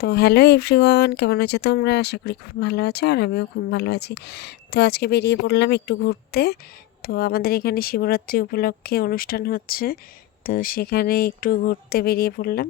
তো hello everyone, কেমন আছো তোমরা? আশা করি খুব ভালো আছো, আর আমিও খুব ভালো আছি। তো আজকে বেরিয়ে পড়লাম একটু ঘুরতে। তো আমাদের এখানে শিবরাত্রি উপলক্ষে অনুষ্ঠান হচ্ছে, তো সেখানে একটু ঘুরতে বেরিয়ে পড়লাম।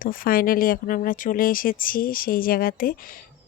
তো ফাইনালি এখন আমরা চলে এসেছি সেই জায়গাতে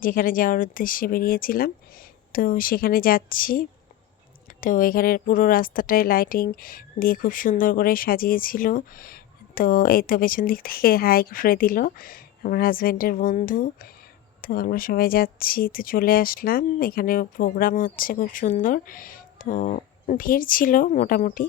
যেখানে যাওয়ার উদ্দেশ্যে বেরিয়েছিলাম। তো সেখানে যাচ্ছি। তো এখানের পুরো রাস্তাটায় লাইটিং দিয়ে খুব সুন্দর করে সাজিয়েছিল। তো এই তো পেছন দিক থেকে হাই করে দিল আমার হাজব্যান্ডের বন্ধু। তো আমরা সবাই যাচ্ছি, তো চলে আসলাম। এখানে প্রোগ্রাম হচ্ছে খুব সুন্দর। তো ভিড় ছিল মোটামুটি।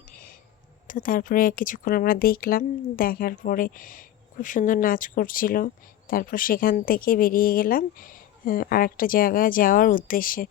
তো তারপরে কিছুক্ষণ আমরা দেখলাম, দেখার পরে খুব সুন্দর নাচ করছিল। তারপর সেখান থেকে বেরিয়ে গেলাম আর একটা জায়গায় যাওয়ার উদ্দেশ্যে।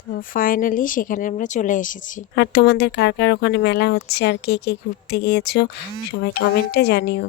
তো ফাইনালি সেখানে আমরা চলে এসেছি। আর তোমাদের কার কার ওখানে মেলা হচ্ছে আর কে কে ঘুরতে গিয়েছো সবাই কমেন্টে জানিও।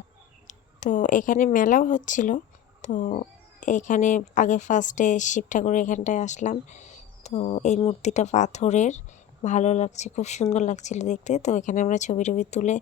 তো এখানে মেলাও হচ্ছিল। তো এখানে আগে ফার্স্টে শিব ঠাকুরের এখানটায় আসলাম। তো এই মূর্তিটা পাথরের, ভালো লাগছে, খুব সুন্দর লাগছিল দেখতে। তো এখানে আমরা ছবি টবি তুলে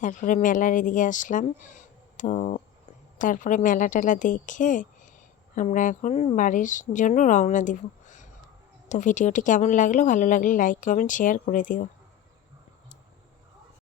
তারপরে মেলার এদিকে আসলাম। তো তারপরে মেলা টেলা দেখে আমরা এখন বাড়ির জন্য রওনা দিব। তো ভিডিওটি কেমন লাগলো, ভালো লাগলে লাইক কমেন্ট শেয়ার করে দিও।